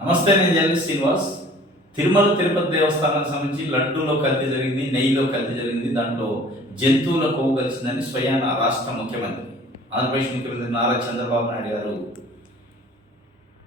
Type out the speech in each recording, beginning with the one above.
నమస్తే, నేను జర్నలిస్ట్ శ్రీనివాస్. తిరుమల తిరుపతి దేవస్థానానికి సంబంధించి లడ్డూలో కల్తీ జరిగింది, నెయ్యిలో కల్తీ జరిగింది, దాంట్లో జంతువుల కొవ్వు కలిసిందని స్వయాన రాష్ట్ర ముఖ్యమంత్రి, ఆంధ్రప్రదేశ్ ముఖ్యమంత్రి నారా చంద్రబాబు నాయుడు గారు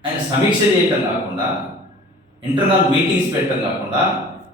ఆయన సమీక్ష చేయటం కాకుండా, ఇంటర్నల్ మీటింగ్స్ పెట్టడం కాకుండా,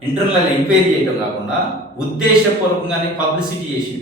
ఇంటర్నల్ ఎంక్వైరీ చేయటం కాకుండా ఉద్దేశపూర్వకంగానే పబ్లిసిటీ చేసి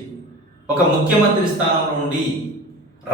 ఒక ముఖ్యమంత్రి స్థానంలో ఉండి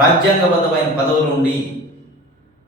రాజ్యాంగబద్ధమైన పదవులు ఉండి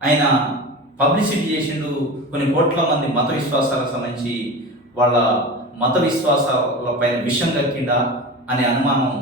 ఆయన పబ్లిసిటీ చేసిండు. కొన్ని కోట్ల మంది మత విశ్వాసాలకు సంబంధించి వాళ్ళ మత విశ్వాసాలపైన విషం కక్కిండా అనే అనుమానం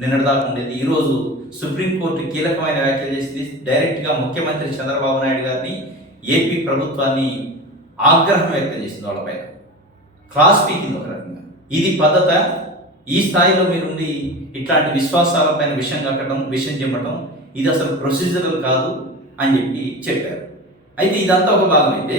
నిన్నటిదాకా ఉండేది. ఈరోజు సుప్రీంకోర్టు కీలకమైన వ్యాఖ్యలు చేసింది. డైరెక్ట్గా ముఖ్యమంత్రి చంద్రబాబు నాయుడు గారిని, ఏపీ ప్రభుత్వాన్ని ఆగ్రహం వ్యక్తం చేసింది వాళ్ళపైన. క్రాస్ స్పీకింగ్ ఒక రకంగా. ఇది పద్ధత? ఈ స్థాయిలో మీరుండి ఇట్లాంటి విశ్వాసాలపైన విషం కక్కడం, విషం చెప్పడం, ఇది అసలు ప్రొసీజరల్ కాదు అని చెప్పారు. అయితే ఇదంతా ఒక భాగం అయితే,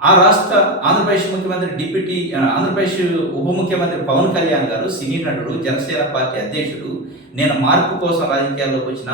ఆ రాష్ట్ర ఆంధ్రప్రదేశ్ ముఖ్యమంత్రి ఆంధ్రప్రదేశ్ ఉప ముఖ్యమంత్రి పవన్ కళ్యాణ్ గారు, సినీ నటుడు, జనసేన పార్టీ అధ్యక్షుడు, నేను మార్పు కోసం రాజకీయాల్లోకి వచ్చిన,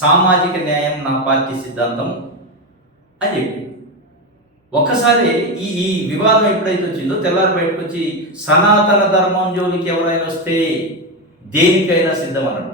సామాజిక న్యాయం నా పార్టీ సిద్ధాంతం అని చెప్పి ఒక్కసారి ఈ వివాదం ఎప్పుడైతే వచ్చిందో తెల్లారి బయటకు వచ్చి సనాతన ధర్మం జోలికి ఎవరైనా వస్తే దేనికైనా సిద్ధం అన్నాడు.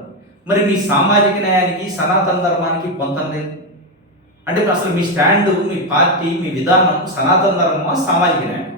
మరి మీ సామాజిక న్యాయానికి సనాతన ధర్మానికి పొంతం లేదు అంటే అసలు మీ స్టాండ్, మీ పార్టీ, మీ విధానం సనాతన ధర్మమా, సామాజిక న్యాయం?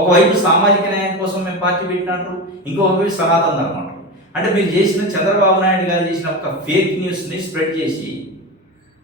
ఒకవైపు సామాజిక న్యాయం కోసం మేము పార్టీ పెట్టినట్టు, ఇంకొకవైపు సనాతన ధర్మం అంటారు. అంటే మీరు చేసిన, చంద్రబాబు నాయుడు గారు చేసిన ఒక ఫేక్ న్యూస్ని స్ప్రెడ్ చేసి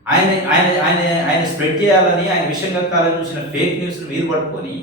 ఆయన ఆయన ఆయన ఆయన స్ప్రెడ్ చేయాలని, ఆయన విషయం కక్కాలని చూసిన ఫేక్ న్యూస్ని మీరు పట్టుకొని,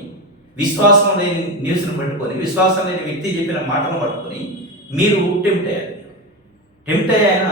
విశ్వాసం లేని న్యూస్ని పట్టుకొని, విశ్వాసం లేని వ్యక్తి చెప్పిన మాటను పట్టుకొని మీరు టెంప్ట్ అయ్యి ఆయన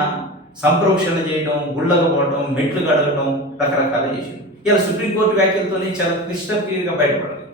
సంప్రోక్షణ చేయడం, గుళ్ళకు పోవడం, మెట్లు గడగడం, రకరకాలు చేసాడు. ఇలా సుప్రీంకోర్టు వ్యాఖ్యలతోనే చాలా క్లిస్టర్ క్లియర్గా బయటపడాలి.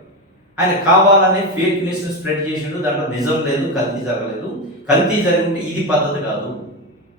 ఆయన కావాలనే ఫేక్ న్యూస్ని స్ప్రెడ్ చేసిండు. దాంట్లో నిజం లేదు, కల్తీ జరగలేదు. కల్తీ జరిగింటే ఇది పద్ధతి కాదు.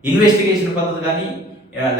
ఇన్వెస్టిగేషన్ పద్ధతి కానీ,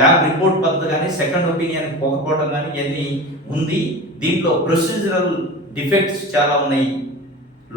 ల్యాబ్ రిపోర్ట్ పద్ధతి కానీ, సెకండ్ ఒపీనియన్ పోకపోవడం కానీ ఇవన్నీ ఉంది. దీంట్లో ప్రొసీజరల్ డిఫెక్ట్స్ చాలా ఉన్నాయి,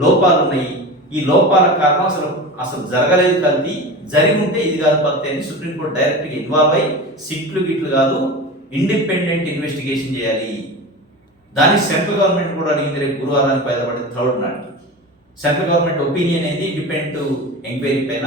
లోపాలు ఉన్నాయి. ఈ లోపాల కారణం అసలు జరగలేదు కల్తీ, జరిగి ఉంటే ఇది కాదు పద్ధతి అని సుప్రీంకోర్టు డైరెక్ట్గా ఇన్వాల్వ్ అయ్యి సిట్లు గిట్లు కాదు, ఇండిపెండెంట్ ఇన్వెస్టిగేషన్ చేయాలి. దానికి సెంట్రల్ గవర్నమెంట్ కూడా అడిగింది. రేపు గురువారానికి బయటపడి థర్డ్ నాటికి సెంట్రల్ గవర్నమెంట్ ఒపీనియన్ అయింది ఇండిపెండెంట్ ఎంక్వైరీ పైన.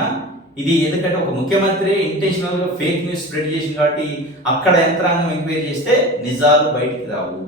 ఇది ఎందుకంటే ఒక ముఖ్యమంత్రి ఇంటెన్షనల్గా ఫేక్ న్యూస్ స్ప్రెడ్ చేసింది కాబట్టి అక్కడ యంత్రాంగం ఎంక్వైరీ చేస్తే నిజాలు బయటికి రావు.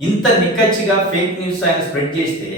ఇంత నిక్కచ్చిగా ఫేక్ న్యూస్ ఆయన స్ప్రెడ్ చేస్తే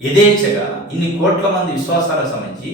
యథేచ్ఛగా ఇన్ని కోట్ల మంది విశ్వాసాలకు సంబంధించి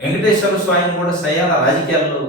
వెంకటేశ్వర స్వామిని కూడా సయాన రాజకీయాల్లో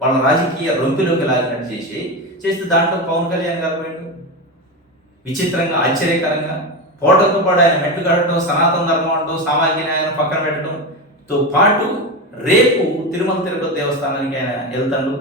వాళ్ళ రాజకీయ రొంపిలోకి లాగినట్టు చేస్తే దాంట్లో పవన్ కళ్యాణ్ గారు పోయిండు. విచిత్రంగా, ఆశ్చర్యకరంగా పోవడంతో పాటు ఆయన మెట్టు కట్టడం, సనాతన ధర్మం అంటూ సామాజిక న్యాయాన్ని పక్కన పెట్టడంతో పాటు రేపు తిరుమల తిరుపతి దేవస్థానానికి ఆయన వెళ్తాడు.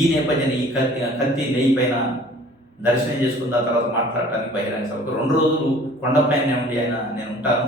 ఈ నేపథ్యాన్ని ఈ కల్తీ నెయ్యి పైన దర్శనం చేసుకున్న తర్వాత మాట్లాడటానికి బహిరంగ సభకు 2 రోజులు కొండపైన ఉండి ఆయన నేను ఉంటాను,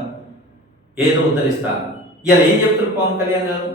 ఏదో ఉద్ధరిస్తాను. ఇలా ఏం చెప్తారు పవన్ కళ్యాణ్ గారు?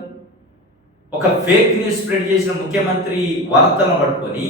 ఒక ఫేక్ న్యూస్ స్ప్రెడ్ చేసిన ముఖ్యమంత్రి వార్తలను పట్టుకొని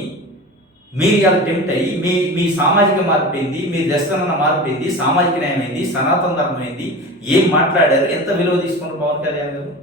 మీరు ఇలా టెంప్ట్ అయ్యి మీ సామాజిక మార్పు ఏంది, మీ దర్శన మార్పు ఏంది, సామాజిక న్యాయం ఏంది, సనాతన ధర్మం ఏంది, ఏం మాట్లాడారు, ఎంత విలువ తీసుకున్నారు పవన్ కళ్యాణ్ గారు?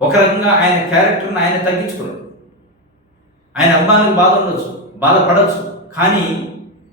ఒక రకంగా ఆయన క్యారెక్టర్ని ఆయన తగ్గించుకున్నారు. ఆయన అభిమానులకు బాధ ఉండొచ్చు, బాధపడవచ్చు, కానీ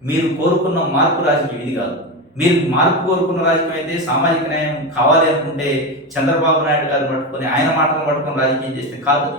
మీరు కోరుకున్న మార్పు రాజకీయం ఇది కాదు. మీరు మార్పు కోరుకున్న రాజకీయం అయితే, సామాజిక న్యాయం కావాలి అనుకుంటే చంద్రబాబు నాయుడు గారు పట్టుకొని ఆయన మాటలు పట్టుకొని రాజకీయం చేస్తే కాదు.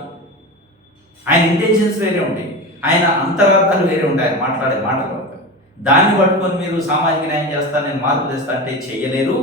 ఆయన ఇంటెన్షన్స్ వేరే ఉంటాయి, ఆయన అంతరార్థాలు వేరే ఉంటాయి, ఆయన మాట్లాడే మాటల వరకు. దాన్ని పట్టుకొని మీరు సామాజిక న్యాయం చేస్తా, నేను మార్పు చేస్తా అంటే చేయలేరు.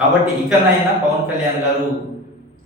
కాబట్టి ఇకనైనా పవన్ కళ్యాణ్ గారు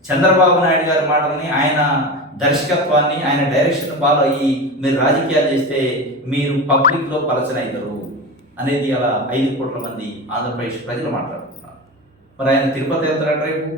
చంద్రబాబు నాయుడు గారి మాటల్ని, ఆయన దర్శకత్వాన్ని, ఆయన డైరెక్షన్ ఫాలో అయ్యి మీరు రాజకీయాలు చేస్తే మీరు పబ్లిక్లో పలచనవుతారు అనేది అలా 5 కోట్ల మంది ఆంధ్రప్రదేశ్ ప్రజలు మాట్లాడుతున్నారు. మరి ఆయన తిరుపతి వెళ్తారా, రేపు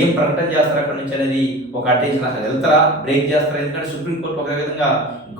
ఏం ప్రకటన చేస్తారు అక్కడి నుంచి అనేది ఒక అటెన్షన్. అసలు వెళ్తారా, బ్రేక్ చేస్తారా? ఎందుకంటే సుప్రీంకోర్టు ఒక విధంగా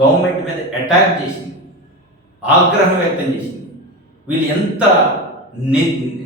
గవర్నమెంట్ మీద అటాక్ చేసింది, ఆగ్రహం వ్యక్తం చేసింది. వీళ్ళు ఎంత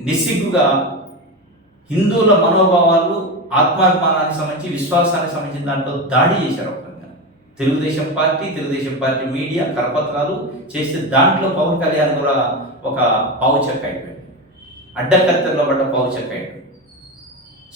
నిస్సిగ్గుగా హిందువుల మనోభావాలు, ఆత్మాభిమానానికి సంబంధించి, విశ్వాసానికి సంబంధించిన దాంట్లో దాడి చేశారు. ఒక తెలుగుదేశం పార్టీ మీడియా కరపత్రాలు చేస్తే దాంట్లో పవన్ కళ్యాణ్ కూడా ఒక పావు చెక్క అయిపోయాడు, అడ్డకత్తెల్లో పడ్డ పావు చెక్క అయిపోయాడు,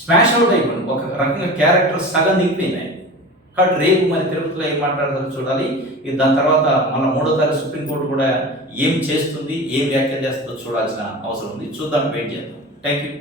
స్మాష్ అవుట్ అయిపోయింది. ఒక రకంగా క్యారెక్టర్ సగం దిగిపోయింది. కాబట్టి రేపు మరి తిరుపతిలో ఏం మాట్లాడతారో చూడాలి. దాని తర్వాత మళ్ళీ 3వ తారీఖు సుప్రీంకోర్టు కూడా ఏం చేస్తుంది, ఏం వ్యాఖ్యలు చేస్తుందో చూడాల్సిన అవసరం ఉంది. చూద్దాం, వెయిట్ చేద్దాం. Thank you.